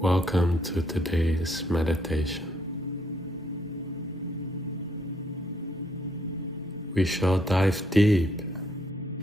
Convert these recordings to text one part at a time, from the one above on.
Welcome to today's meditation. We shall dive deep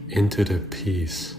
into the peace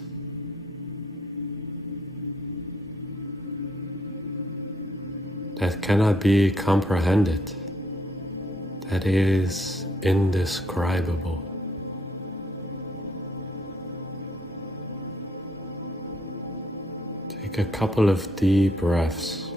that cannot be comprehended, that is indescribable. Take a couple of deep breaths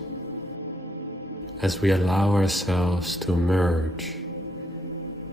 as we allow ourselves to merge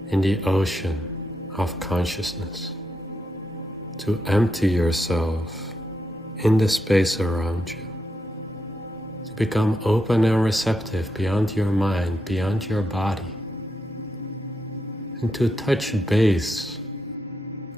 in the ocean of consciousness, to empty yourself in the space around you, to become open and receptive beyond your mind, beyond your body, and to touch base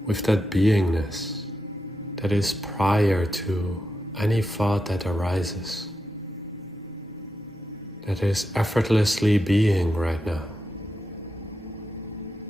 with that beingness that is prior to any thought that arises, that is effortlessly being right now.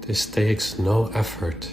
This takes no effort.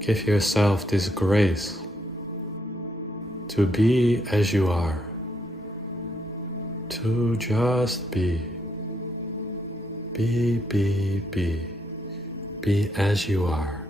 Give yourself this grace to be as you are, to just be as you are,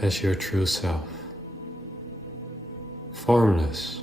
as your true self, formless,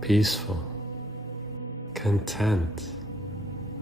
peaceful, content,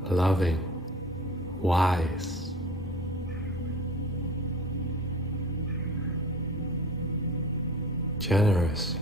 loving, wise. Generous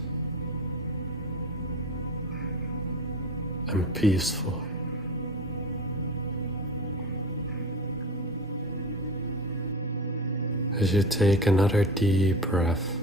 and peaceful. As you take another deep breath,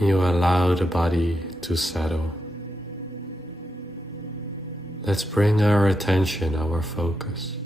you allow the body to settle. Let's bring our attention, our focus,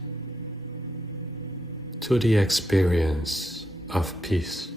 to the experience of peace.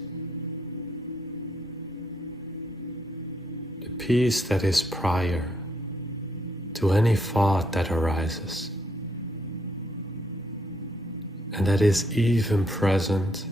The peace that is prior to any thought that arises, and that is even present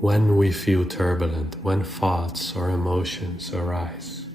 when we feel turbulent, when thoughts or emotions arise.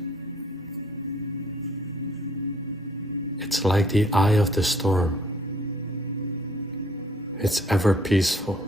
It's like the eye of the storm. It's ever peaceful,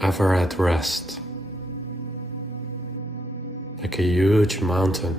ever at rest, like a huge mountain,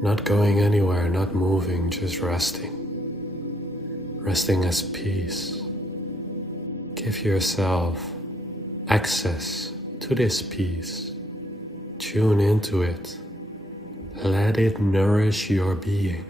not going anywhere, not moving, just resting as peace. Give yourself access to this peace. Tune into it. Let it nourish your being.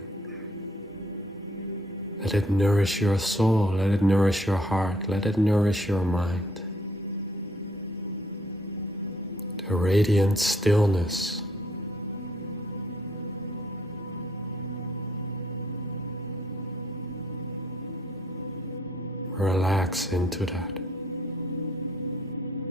Let it nourish your soul. Let it nourish your heart. Let it nourish your mind. The radiant stillness. Relax into that.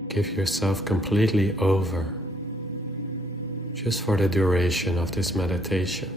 Give yourself completely over, just for the duration of this meditation,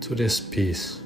to this peace.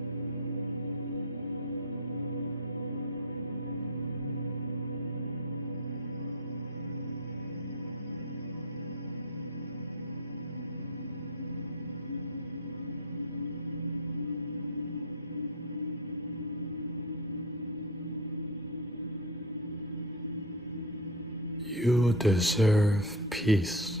You deserve peace.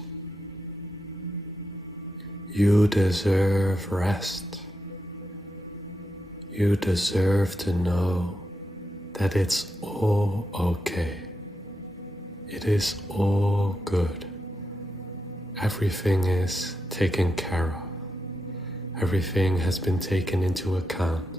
You deserve rest. You deserve to know that it's all okay. It is all good. Everything is taken care of. Everything has been taken into account.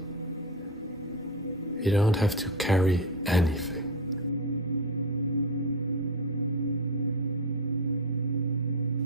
You don't have to carry anything.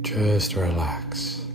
Just relax.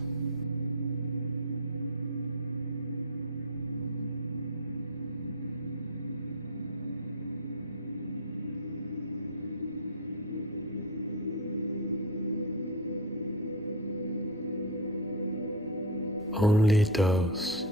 Only those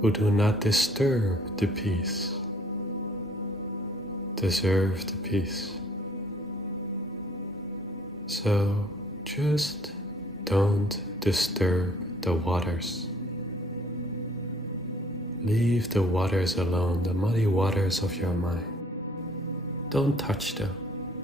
who do not disturb the peace deserve the peace. So just don't disturb the waters. Leave the waters alone, the muddy waters of your mind. Don't touch them.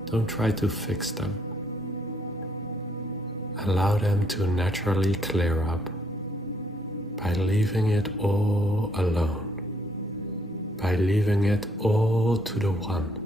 Don't try to fix them. Allow them to naturally clear up by leaving it all alone, by leaving it all to the One.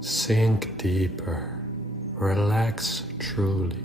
Sink deeper, relax truly,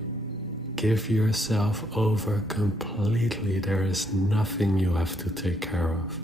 give yourself over completely. There is nothing you have to take care of.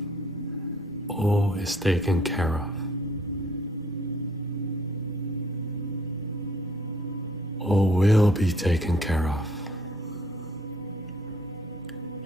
All is taken care of. All will be taken care of.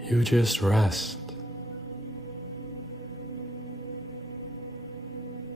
You just rest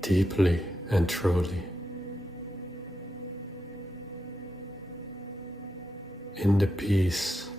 deeply and truly in the peace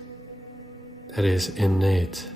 that is innate,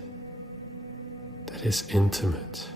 that is intimate,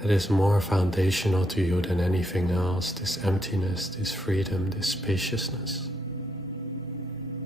that is more foundational to you than anything else. This emptiness, this freedom, this spaciousness,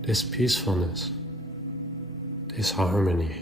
this peacefulness, this harmony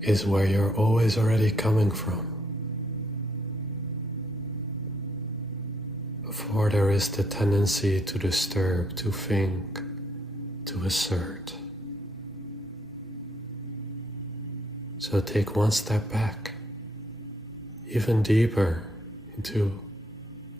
is where you're always already coming from. Before there is the tendency to disturb, to think, to assert. So take one step back, even deeper into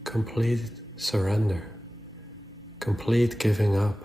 complete surrender, complete giving up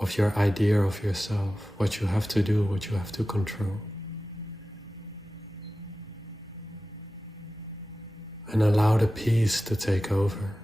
of your idea of yourself, what you have to do, what you have to control. And allow the peace to take over,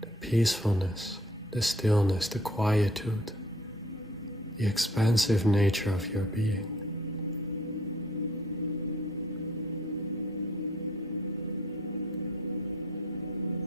the peacefulness, the stillness, the quietude, the expansive nature of your being.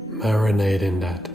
Marinate in that.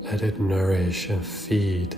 Let it nourish and feed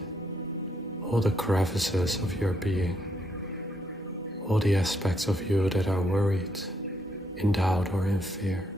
all the crevices of your being, all the aspects of you that are worried, in doubt or in fear.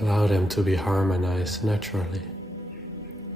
Allow them to be harmonized naturally,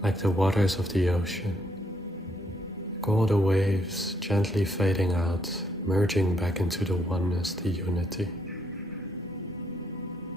like the waters of the ocean, like all the waves gently fading out, merging back into the oneness, the unity,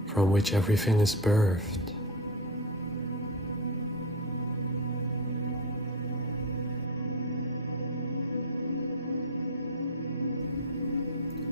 from which everything is birthed.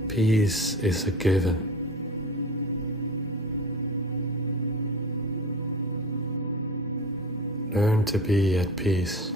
Peace is a given. Learn to be at peace,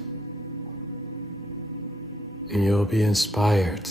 and you'll be inspired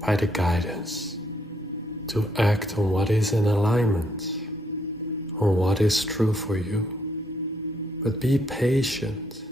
by the guidance to act on what is in alignment, on what is true for you. But be patient,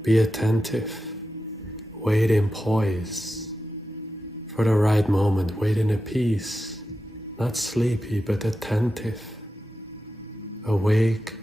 be attentive, wait in poise for the right moment, wait in a peace, not sleepy but attentive, awake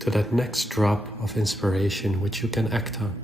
to that next drop of inspiration which you can act on,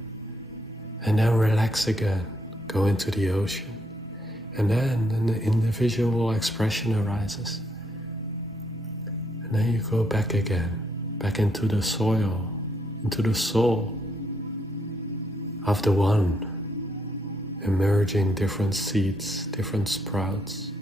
and then relax again, go into the ocean. And then an individual expression arises. And then you go back again, back into the soil, into the soul of the One, emerging different seeds, different sprouts,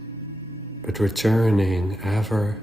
but returning every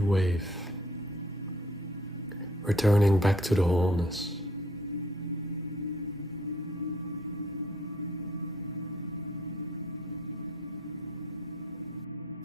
wave, returning back to the wholeness.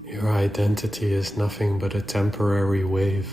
Your identity is nothing but a temporary wave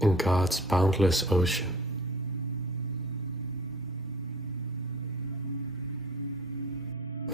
in God's boundless ocean.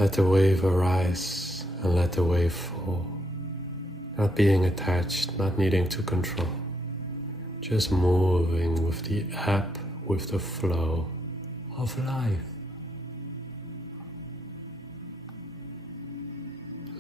Let the wave arise and let the wave fall. Not being attached, not needing to control. Just moving with the ebb, with the flow of life.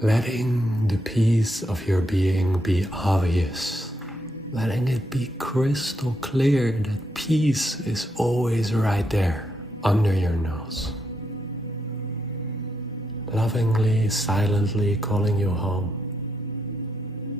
letting the peace of your being be obvious, letting it be crystal clear that peace is always right there under your nose, lovingly, silently calling you home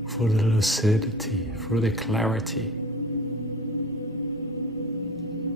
for the lucidity, for the clarity.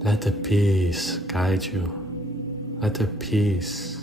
Let the peace guide you. Let the peace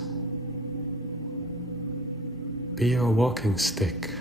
be your walking stick.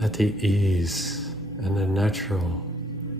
Let the ease and the natural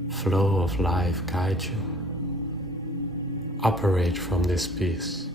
flow of life guide you. Operate from this peace.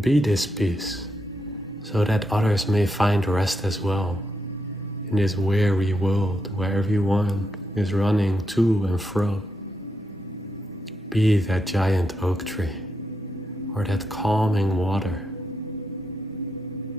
Be this peace, so that others may find rest as well in this weary world where everyone is running to and fro. Be that giant oak tree or that calming water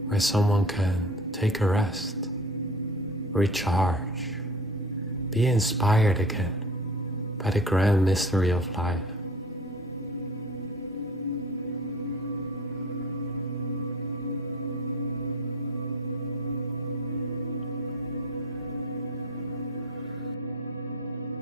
where someone can take a rest, recharge, be inspired again by the grand mystery of life.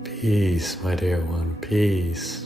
Peace, my dear one, peace.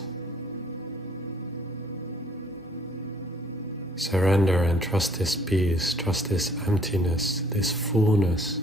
Surrender and trust this peace, trust this emptiness, this fullness,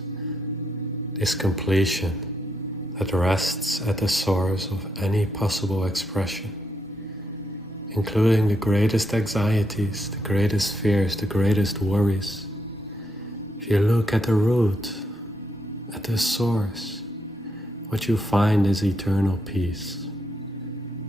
this completion that rests at the source of any possible expression, including the greatest anxieties, the greatest fears, the greatest worries. If you look at the root, at the source, what you find is eternal peace,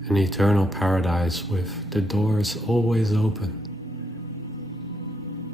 an eternal paradise with the doors always open.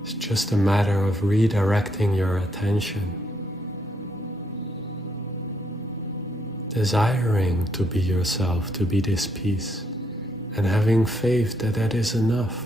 It's just a matter of redirecting your attention, desiring to be yourself, to be this peace, and having faith that that is enough,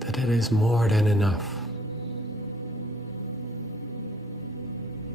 that it is more than enough,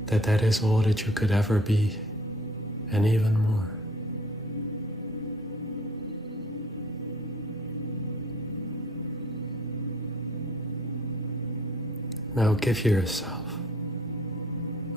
that that is all that you could ever be, and even more. Now give yourself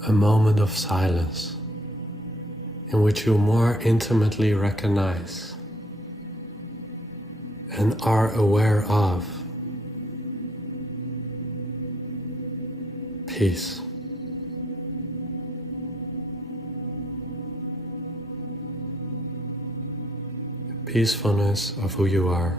a moment of silence in which you more intimately recognize and are aware of peace. The peacefulness of who you are,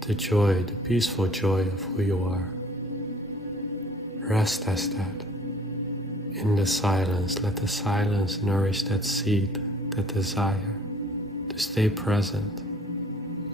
the joy, the peaceful joy of who you are. Rest as that. In the silence, let the silence nourish that seed, that desire to stay present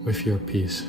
with your peace,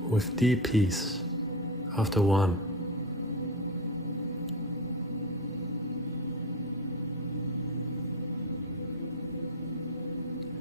with the peace of the One.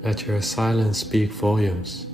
Let your silence speak volumes.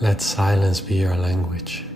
Let silence be your language.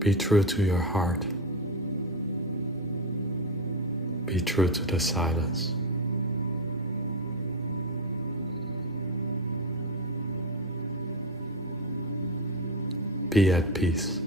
Be true to your heart. Be true to the silence. Be at peace.